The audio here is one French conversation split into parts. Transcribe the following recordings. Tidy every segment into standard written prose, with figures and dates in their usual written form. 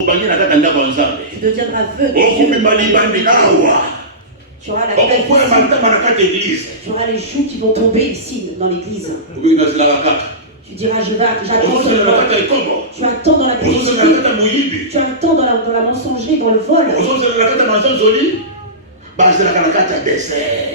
Tu deviendras aveugle. Tu auras la tu auras les joues qui vont tomber ici dans l'église. Tu diras, j'attends. Tu attends dans la publicité. Tu attends dans la mensagerie, dans le vol.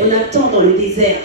On attend dans le désert.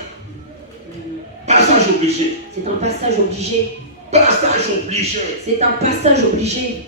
Passage obligé. C'est un passage obligé. Passage obligé. C'est un passage obligé.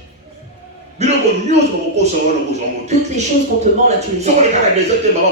Toutes les choses qu'on te ment là, tu les as.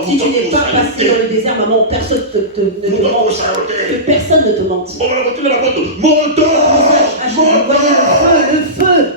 Si tu n'es pas passé dans le désert, maman, personne ne te ment. Que personne ne te mente. Le feu.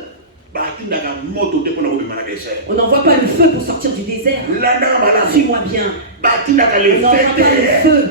On n'envoie pas le feu pour sortir du désert. Suis-moi bien. On n'envoie pas le feu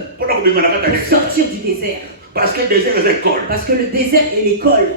pour sortir du désert. Parce que le désert est l'école. Parce que le désert est l'école.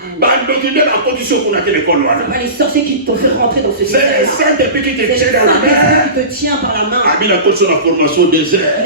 C'est pas les sorciers qui t'ont fait rentrer dans ce désert. C'est le Saint-Esprit qui te tient dans la main. Qui te tient par la main. Il a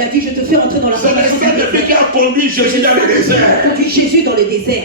dit, je te fais rentrer dans la formation du désert. C'est le Saint-Esprit qui a conduit Jésus dans le désert. Conduit Jésus dans le désert.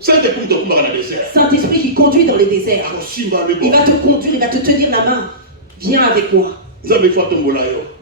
Saint-Esprit qui conduit dans les déserts. Il va te conduire, il va te tenir la main. Viens avec moi.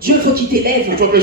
Dieu, faut qu'il t'élève. Il faut qu'il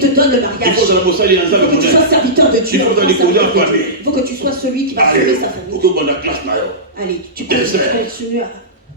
te donne le mariage. Il faut que tu sois serviteur de Dieu. Il faut que tu sois celui qui va sauver sa famille. Allez, tu continues.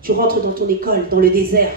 Tu rentres dans ton école, dans le désert.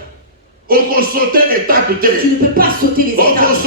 Tu ne peux pas sauter les étapes. Tu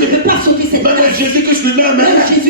ne peux pas sauter cette étape. Même Jésus-Christ lui-même, il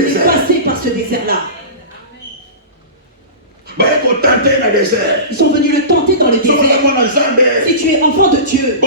est passé par ce désert-là. Ils sont venus le tenter dans le désert. Si tu es enfant de Dieu,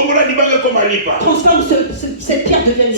transforme cette pierre de vie.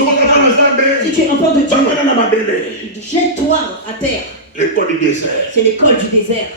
Si tu es enfant de Dieu, jette-toi à terre. C'est l'école du désert.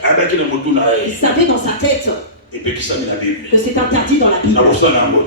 Il savait dans sa tête que c'est interdit dans la Bible.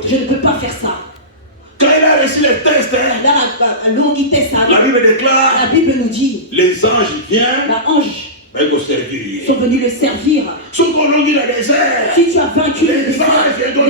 Je ne peux pas faire ça. Quand il a reçu les tests, la Bible déclare, la Bible nous dit, les anges viennent. Sont venus le servir. Si tu as vaincu le désert, les anges viendront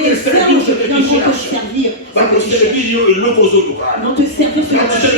te servir. Ils vont te servir ce que tu cherches.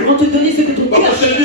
Ils vont te donner ce que ton cœur cherche.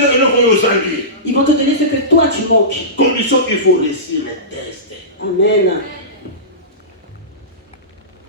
Ils vont te donner ce que toi tu manques. Condition, il faut réussir les tests. Amen.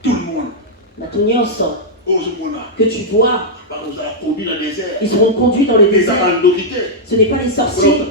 Tout le monde. Que tu vois, ils seront conduits dans le désert. Ce n'est pas les sorciers.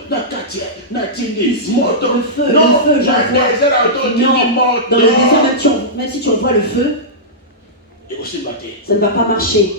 Le feu, j'en vois. Non, dans le désert, même si tu envoies le feu, ça ne va pas marcher.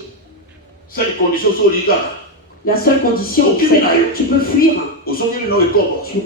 La seule condition, c'est que tu peux fuir. Tu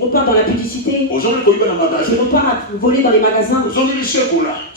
repars dans la publicité. Tu repars à voler dans les magasins.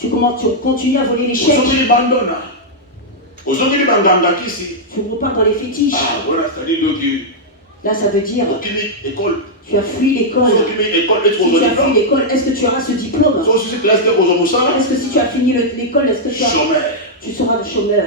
Tu continues à voler les chèques. Tu repars dans les fétiches. Là, ça veut dire tu as fui l'école. Si tu as fui l'école, est-ce que tu auras ce diplôme? Est-ce que si tu as fini l'école, est-ce que tu seras le chômeur?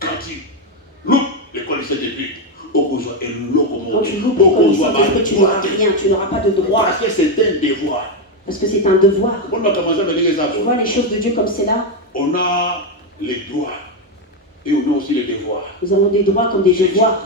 Quand tu loupes l'école, c'est depuis. Quand tu loupes l'école, tu n'auras rien, tu n'auras pas de droit. Parce que c'est un devoir. Parce que c'est un devoir. Tu vois les choses de Dieu comme c'est là. On a les droits et on a aussi les devoirs. Nous avons des droits comme des devoirs.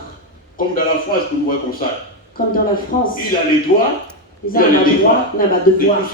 Comme dans la France, vous voyez comme ça. Comme dans la France. Il a les droits, il a les devoirs. Il a les devoirs.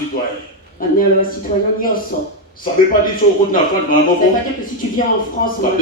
Ça ne veut pas dire que tu es en France, ça ne veut pas dire que si tu viens en France, on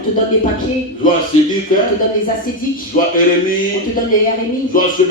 te donne les papiers, on te donne les ascédiques, on te donne les RMI, on te donne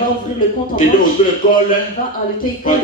va ouvrir le compte en banque, va à l'auto-école,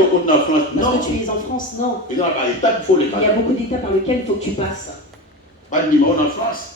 parce que tu es en France, non. Il y a beaucoup d'étapes par lesquelles il faut que tu passes.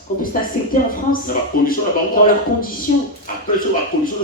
Qu'on puisse t'accepter en France dans leurs conditions.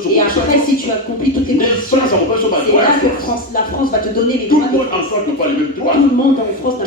Et après, si tu accomplis toutes les conditions, c'est là que la France va te donner les droits. Tout le monde en France n'a pas les mêmes droits. Tout le monde en France n'a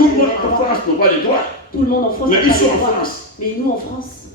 pas les mêmes droits. Tout le monde en France n'a pas les mêmes droits. Mais nous en France.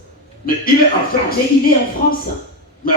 Mais il est en France. Mais il est en France. Mais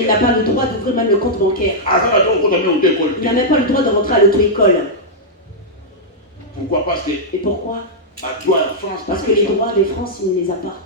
il n'a pas le droit d'ouvrir même le compte bancaire. Il n'a même pas le droit de rentrer à l'auto-école. Pourquoi? Parce que. Et pourquoi? Parce que les droits de France, il ne les a pas.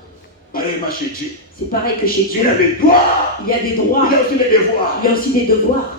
C'est pareil que chez Dieu. Il y a des droits. Il y a des droits. Il y a aussi des devoirs. Il y a aussi des devoirs.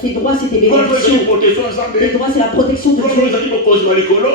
Tes droits, c'est tes bénédictions. Tes droits, c'est la protection de Dieu.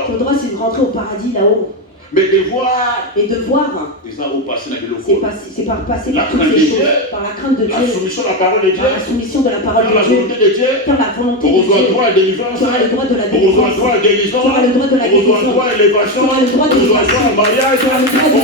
Tes droits, c'est de rentrer au paradis là-haut. Mais de voir. Et de voir. C'est par passer par toutes ces choses. Par la crainte de Dieu. La soumission de la parole de Dieu. Par la soumission de la parole de Dieu. Par la volonté de Dieu. Par la volonté de Dieu. Tu auras le droit à la délivrance. Tu auras le droit de la délivrance. Tu auras le droit à la guérison. Tu auras le droit de la guérison. Tu auras le droit à l'élévation. Tu auras le droit de l'élévation. Tu auras le droit au mariage. Tu auras le droit du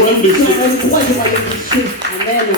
royaume des cieux. Tu auras le droit du royaume des cieux. Amen.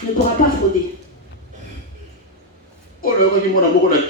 Tu ne pourras pas frauder. Quand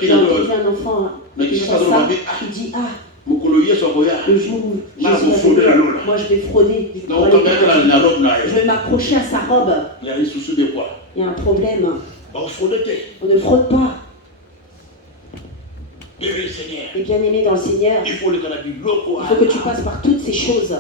il y a un enfant qui dit le jour où Jésus va venir, moi je vais frauder. Je vais m'accrocher à sa robe. Il y a un problème. On ne fraude pas. Et bien aimé dans le Seigneur, il faut que tu passes par toutes ces choses.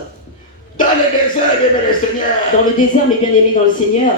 Dans le désert, bien aimé le Seigneur. Dans le désert, mais bien aimé dans le Seigneur,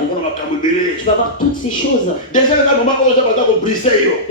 tu vas voir toutes ces choses. Le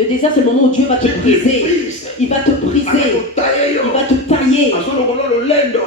désert, c'est le moment où Dieu va te briser. Il va te briser. Il va te tailler.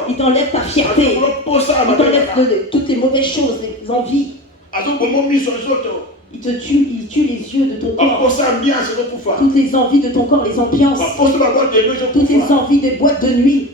Il t'enlève ta fierté. Il t'enlève toutes les mauvaises choses, les envies. Il tue les yeux de ton corps. Toutes les envies de ton corps, les ambiances. Toutes les envies des boîtes de nuit.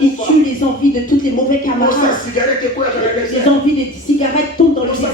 Il tue les envies de toutes les mauvais camarades. Les envies des cigarettes tombent dans le désert.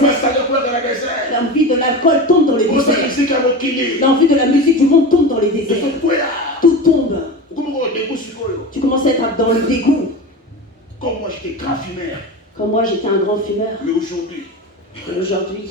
L'envie de l'alcool tombe dans les déserts. L'envie de la musique du monde tombe dans les déserts. Tout tombe. Tu commences à être dans le dégoût. Comme moi j'étais grand fumeur. Comme moi j'étais un grand fumeur. Mais aujourd'hui,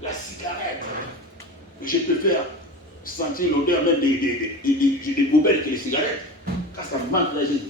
la cigarette, je peux faire sentir l'odeur même des poubelles que les cigarettes. Quand ça me manque, là, j'ai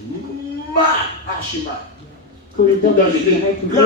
archi mal. Quand l'odeur de la cigarette, j'ai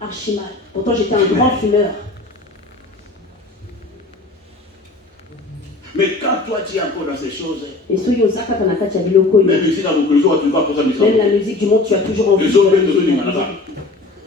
archi mal. Pourtant, j'étais un grand fumeur. Mais quand toi tu es encore dans ces choses, même la musique du monde, tu as toujours envie.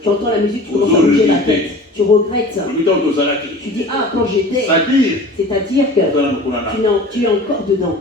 Tu entends la musique, tu commences à bouger la tête. Tu regrettes. Tu dis, ah, quand j'étais. C'est-à-dire que tu es encore dedans.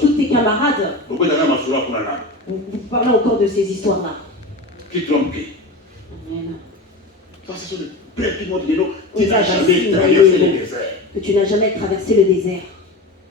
Tous tes camarades, vous parlez encore de ces histoires-là. Amen. Que tu n'as jamais traversé le désert.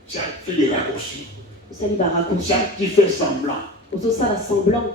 Tu as fait des raccourcis. Tu fais semblant. Semblant.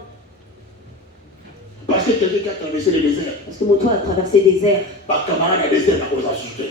Parce que quelqu'un qui a traversé le désert. Parce que mon toit a traversé le désert.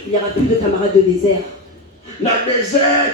Il n'y aura plus de camarades de désert. Dans le désert,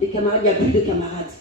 les camarades, il n'y a plus de camarades.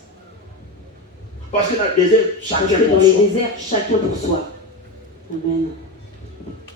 Parce que dans le désert, chacun pour soi. Amen.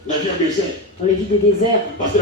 La vie en désert. Dans les vies des déserts. Parce que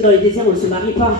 dans les déserts, on ne se marie pas.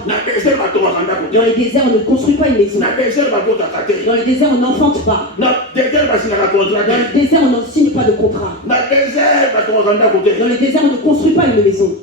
Dans les déserts, on ne construit pas une maison. Dans les déserts, on n'enfante pas. Dans le désert, on ne signe pas de contrat. Dans le désert, on ne construit pas une maison.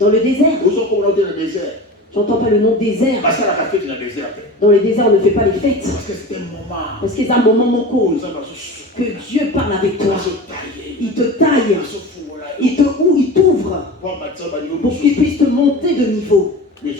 Dans le désert. J'entends pas le nom désert. Dans les déserts, on ne fait pas les fêtes. Parce que c'est un moment moko. Que Dieu parle avec toi. Il te taille. Il t'ouvre pour qu'il puisse te monter de niveau. Mais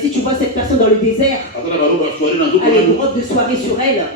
si tu vois cette personne dans le désert, elle a une robe de soirée sur elle.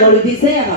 Dans le désert,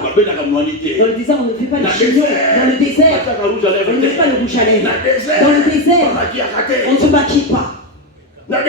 on ne fait pas les chignons. Dans le désert, on ne fait pas le rouge à lèvres. Dans le désert, on ne se maquille pas. Dans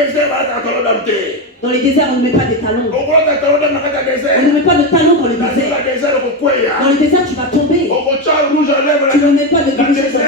les déserts, on ne met pas des talons. On ne met pas de talons dans le désert. Dans le désert, tu vas tomber. Tu ne mets pas de rouge dans le désert.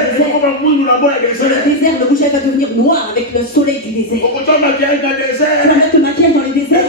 Dans le désert, le rouge va devenir noir avec le soleil du désert. Tu vas mettre le maquillage dans les déserts.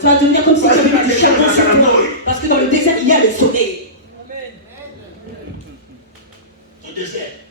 Ça va devenir comme si tu avais du charbon sur toi. Parce que dans le désert, il y a le soleil.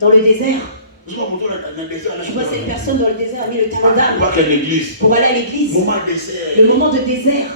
Dans le désert. Tu vois cette personne dans le désert a mis le talon d'âme pour aller à l'église. Le moment de désert.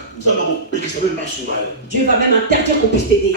Dieu va même interdire qu'on puisse t'aider.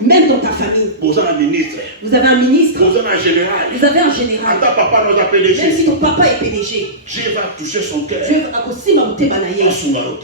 Même dans ta famille. Vous avez un ministre. Vous avez un général. Même si ton papa est PDG. Dieu va toucher son cœur. Dieu va aussi m'amener banayer.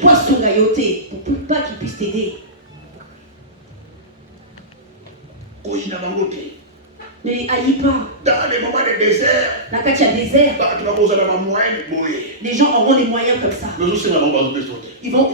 Pour pas qu'il puisse t'aider. Ne les haïs pas. Dans les moments de désert, les gens auront les moyens comme ça.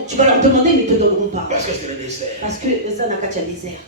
Tu vas leur demander, mais ils ne te donneront pas. Parce que c'est le désert. Parce que ça n'a qu'à être désert.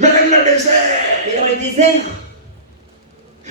Mais dans le désert. Mais dans le désert.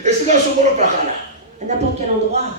Et c'est là à n'importe quel endroit.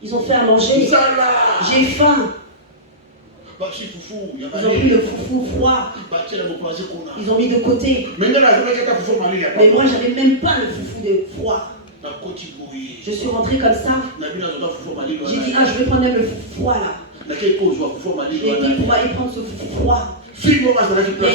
Ils ont fait à manger. J'ai faim. Ils ont pris le foufou froid. Ils ont mis de côté. Mais moi, j'avais même pas le foufou de froid. Je suis rentré comme ça. J'ai dit, je vais prendre même le foufou froid là. J'ai dit, pour aller prendre ce foufou froid. Il y a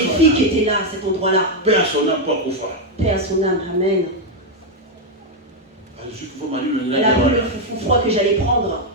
une fille qui était là à cet endroit-là. Paix à son âme, pas pour faire. Paix à son âme, amen. Elle a pris le foufou froid que j'allais prendre.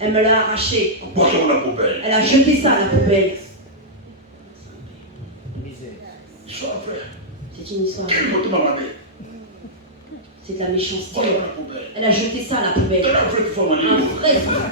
Elle me l'a arraché. Elle a jeté ça à la poubelle. C'est une histoire. C'est de la méchanceté. Elle a jeté ça à la poubelle. Un vrai frère.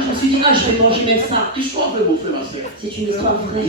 Je me suis dit, je vais manger même ça. C'est une histoire vraie.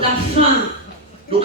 La faim. Je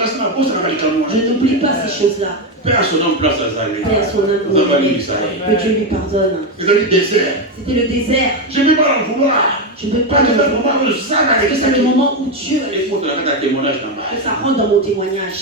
n'oublie pas ces choses-là. Père à son âme, place à Zalé. Père à son âme, que Dieu lui pardonne. C'était le désert. Je ne peux pas en vouloir. Je ne peux pas en vouloir. Parce que c'est le moment où Dieu. Que ça rentre dans mon témoignage.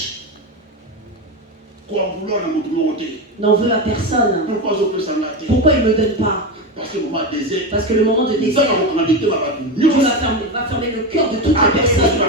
N'en veut à personne. Pourquoi il ne me donne pas? Parce que le moment de désert, Dieu va fermer le cœur de toutes les personnes.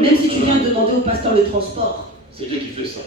Même si tu viens demander au pasteur le transport. C'est Dieu qui fait ça.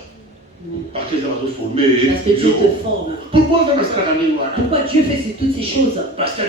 Parce que Dieu te forme. Pourquoi Dieu fait toutes ces choses? Parce qu'il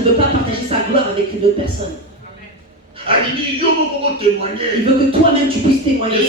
ne veut pas partager sa gloire avec une autre personne. Il veut que toi-même tu puisses témoigner que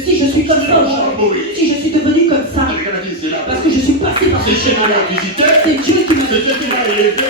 si je suis comme ça aujourd'hui, si je suis devenu comme ça, parce que je suis passé par ce chemin-là, c'est Dieu qui m'a élevé.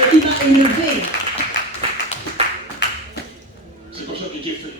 C'est comme ça que Dieu fait.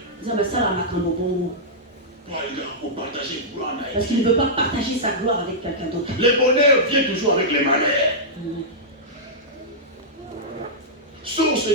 Parce qu'il ne veut pas partager sa gloire avec quelqu'un d'autre. Le bonheur vient toujours avec les malheurs. La source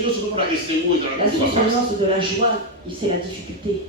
de la joie, c'est la difficulté.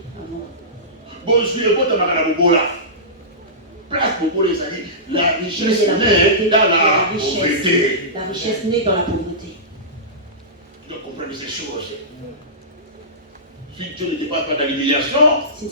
La richesse naît dans la pauvreté. La richesse naît dans la pauvreté. Tu dois comprendre ces choses. Si Dieu ne te parle pas d'humiliation, il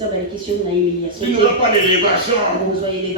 n'y aura pas d'élévation.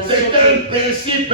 C'est un principe.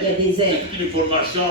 Il y a des airs. C'est une information.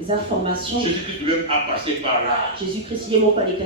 Les informations. Jésus-Christ lui-même a passé par là. Jésus-Christ, il est mon palais. Le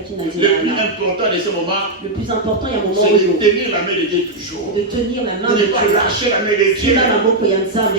plus important de ce moment, le plus important, il y a un moment c'est de tenir la main de Dieu toujours. De tenir la main de Dieu. De ne pas lâcher la main de Dieu.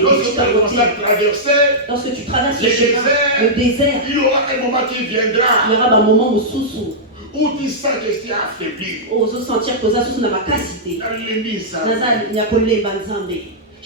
Lorsque tu commences à traverser lorsque tu traverses le désert, il y aura un moment qui viendra. Il y aura un moment où sous. Où tu sens que tu es affaibli. Sentir que ça n'a pas capacité.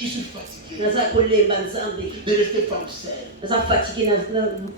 Je suis fatigué de rester femme seule.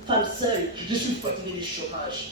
Femme seule. Je suis fatigué du chômage.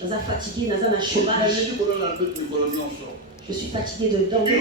Je suis fatigué de dormir.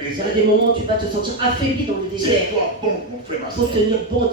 Il y a des moments où tu vas te sentir affaibli dans le désert. C'est toi bon, mon frère, ma soeur. Faut tenir bon.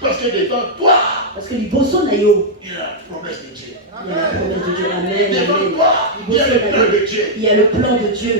Parce que devant toi, parce que les bossons naïo. Il y a la promesse de Dieu. Il y a la promesse de Dieu. Amen. Devant toi, il y a le plan de Dieu. Il y a le plan de Dieu.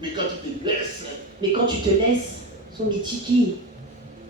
Mais quand tu te laisses, son mitiki.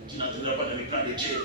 Tu n'entreras pas dans le plan de Dieu.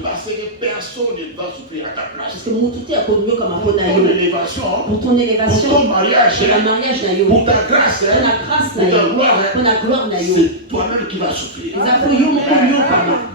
Parce que personne ne va souffrir à ta place. Parce que pour ton élévation, pour ton mariage, pour ta grâce, pour ta gloire, c'est toi-même qui vas souffrir.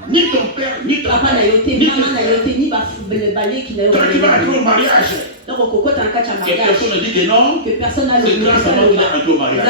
Ni ton père, ni ton père, ni toi qui vas entrer au mariage. Que personne ne dit que non. C'est grâce à moi qu'il a entré au mariage.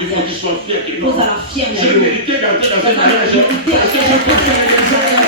Il faut qu'il soit fier que non. J'ai mérité d'entrer dans un mariage parce que je peux faire les désert.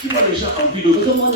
Tu vois les gens envie de comment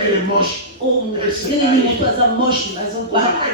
elle est moche. Elle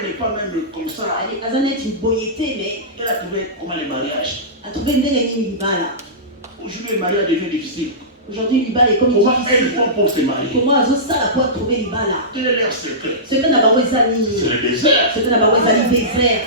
n'est pas même comme ça. Elle a trouvé comment les mariages. Aujourd'hui, le mariage devient difficile. Aujourd'hui, l'Ibala est comme comment elles font pour se marier? Comment elles ont ça pour trouver l'Ibala? Quel est leur secret? C'est le désert. C'est le désert.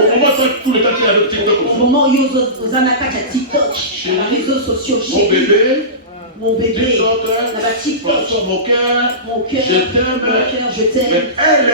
Au moment où tout le temps qu'il y a le TikTok. Au moment où ils ont un TikTok, les réseaux sociaux, mon bébé, TikTok, mon cœur, je t'aime. Mais elle,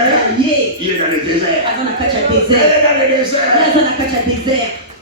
il est dans le désert. Elle est dans le désert.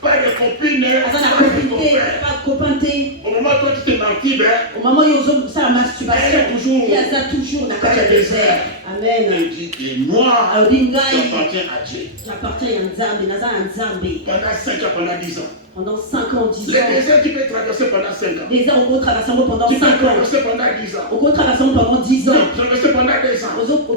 Pas de copine, pas de copain. Au moment où toi tu t'es menti, au moment où ça la masturbation, il y a toujours dans le désert. Amen. Il dit que moi, j'appartiens à Dieu. J'appartiens à Nzambe. Pendant 5 ans, pendant 10 ans. Pendant 5 ans, 10 ans. Les déserts tu peux traverser pendant 5 ans. Les déserts, on peut traverser pendant 5 ans. Tu peux traverser pendant 10 ans. On peut traverser pendant 10 ans. Traverser pendant 2 ans. On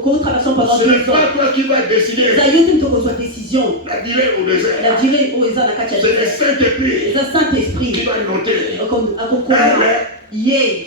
peut traverser pendant 2 ans. Ce n'est pas toi qui vas décider. Décision. La durée au désert. La durée où ils ont la c'est le Saint-Esprit. C'est le Saint-Esprit qui va noter.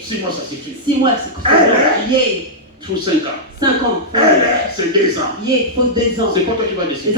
6 mois, ça suffit. 6 mois, c'est il faut 5 ans. 5 ans. C'est 2 ans. Il faut 2 ans. C'est pas toi qui vas décider.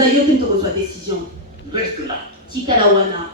Décision. Reste là. Tikalawana.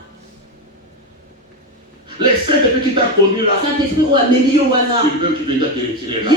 Le Saint-Esprit qui t'a conduit là. Saint-Esprit ou Amélie Wana. C'est lui-même qui viendra te retirer là.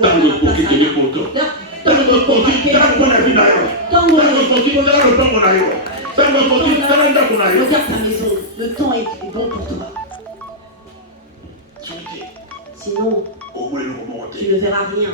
Dans le pour qui tenait pour toi. Dans le continent, dans la vie d'ailleurs. Dans le continent, dans le temps qu'on a eu. Dans le continent, dans le temps qu'on a eu. Regarde ta maison. Le temps est bon pour toi. Sinon, tu ne verras rien.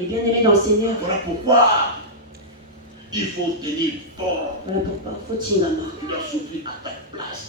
Et bien aimé dans le Seigneur. Voilà pourquoi il faut tenir fort. Voilà pourquoi il faut tenir. Tu dois souffrir à ta place.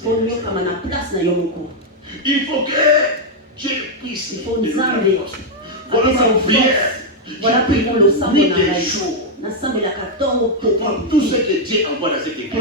Il faut que Dieu puisse. Il faut nous amener. Voilà ma prière. Voilà pourquoi le sang de la jour. Tout ce que Dieu envoie dans cette église.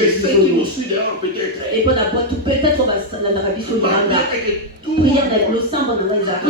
Et ceux qui nous suivent dehors peut-être. Et pour la boîte, peut-être on va la rabbi sur le prière le sang dans le désert.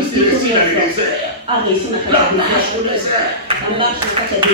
Ah, réussi dans le désert. La marche dans le désert. La marche dans le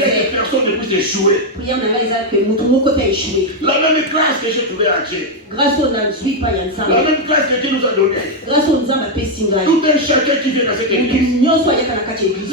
désert. Personne ne peut échouer. Prière dans le désert que mon côté a échoué. La même grâce que j'ai trouvée à Dieu. Grâce au n'a suis pas Yansan. La même grâce que Dieu nous a donnée. Grâce au Nzamba Pessinga. Tout un chacun qui vient dans cette église.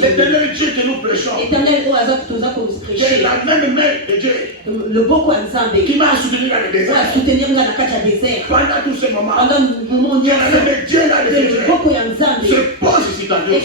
L'éternel Dieu que nous prêchons. L'éternel au hasard que nous avons prêché. C'est la même main de Dieu. Le beau Nzambe. Qui m'a soutenu dans le désert. Soutenir dans le désert. Pendant tous ces moments. Pendant le moment où il y a la même Dieu là de le beau Nzambe. Se pose ici dans Dieu.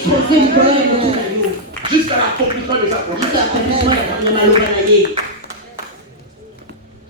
Jusqu'à l'accomplissement de sa promesse. Jusqu'à l'accomplissement de la malheureuse.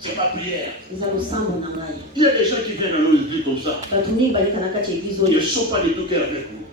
C'est ma prière. Il y a des gens qui viennent dans nos églises comme ça. Ils ne sont pas de tout cœur avec nous.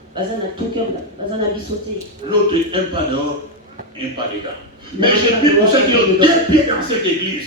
L'autre un pas dehors, un pas dedans. Mais je prie pour ceux qui ont 2 pieds dans cette église.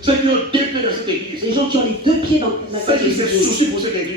Ceux qui ont 2 pieds dans cette église. Les gens qui ont les 2 pieds dans cette église. Ceux qui se soucient pour cette église.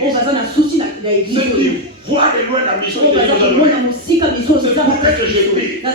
Ceux qui voient de loin la mission de Dieu. C'est pour ça que je prie. Et que la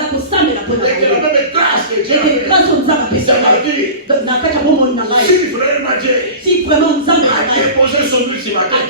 même grâce que Dieu a fait dans ma vie. Si vraiment Dieu a déposé son huile ce matin.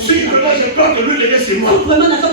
Si vraiment je porte l'huile de c'est moi.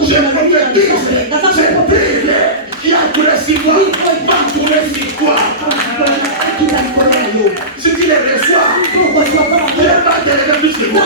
Je prophétise. Qui a coulé 6 mois va couler 6 fois. Si tu les reçois, Dieu va te donner plus que moi.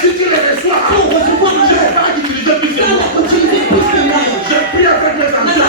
Si tu les reçois, Dieu va t'utiliser plus que moi. Je prie avec mes enfants.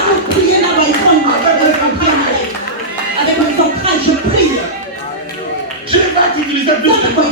Avec mes entrailles, je prie. Dieu va t'utiliser plus que moi.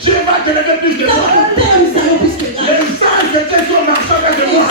Dieu va te donner plus que moi. Les anges de Dieu sont marchés avec moi.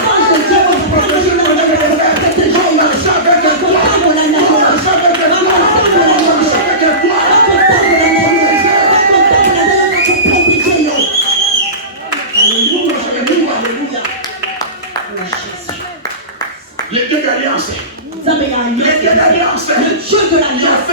Les dieux d'alliance. Le Dieu de l'alliance.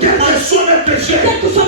Quel que soit le péché. Quel que soit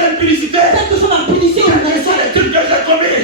l'impudicité. Quel que soit les crimes que j'ai commis.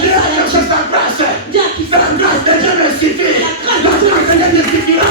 Dieu a cherché sa grâce. La grâce de Dieu me suffit. La grâce de Dieu me suffira.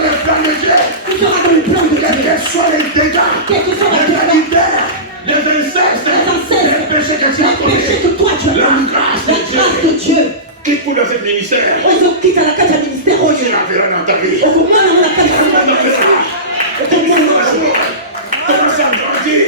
Le plan de Dieu. Quel que soit les dégâts. Les incestes, les péchés que tu as commis, la grâce de Dieu qui pour dans ce ministère, tu la verras dans ta vie. Commence à grandir.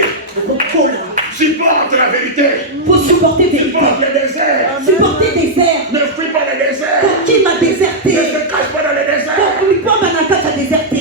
Supporte la vérité. Faut supporter des Supporte les déserts. Supporter des airs. Ne fuis pas les déserts. Pour qui m'a déserté. Ne te cache pas dans les déserts. Pour lui pas ma déserté.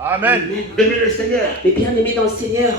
Amen. Aimez le Seigneur. Mais bien aimé dans le Seigneur.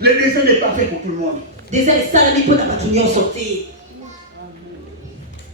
Le désert n'est pas fait pour tout le monde. Désert est salami pour la bâtonnière sortie.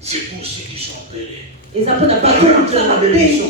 C'est pour ceux qui sont appelés. Et ça peut n'a pas tout ça va bénir.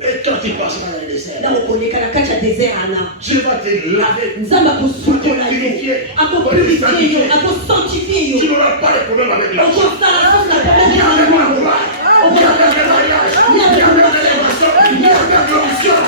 Et quand tu passes dans le désert, là on connaît qu'à la carte désert Anna. Dieu va te laver. Nous allons purifier, à purifier, à sanctifier. Tu n'auras pas de problème avec la foi. Il y a même la gloire. Il y a même le mariage. Il y a même l'élévation. Il y a même l'onction.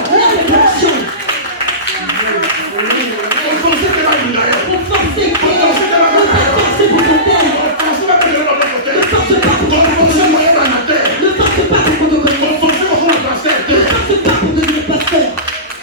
On pensait que la vie d'ailleurs. On pensait que la vie d'ailleurs.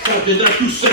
Ça viendra tout seul.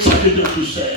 Ça viendra tout seul.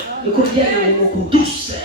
Tout seul.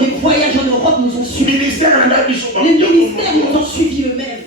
Les voyages en Europe nous ont suivis. Les ministères nous ont suivis eux-mêmes.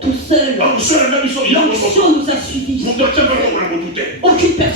Tout seul. L'onction nous a suivis. Aucune personne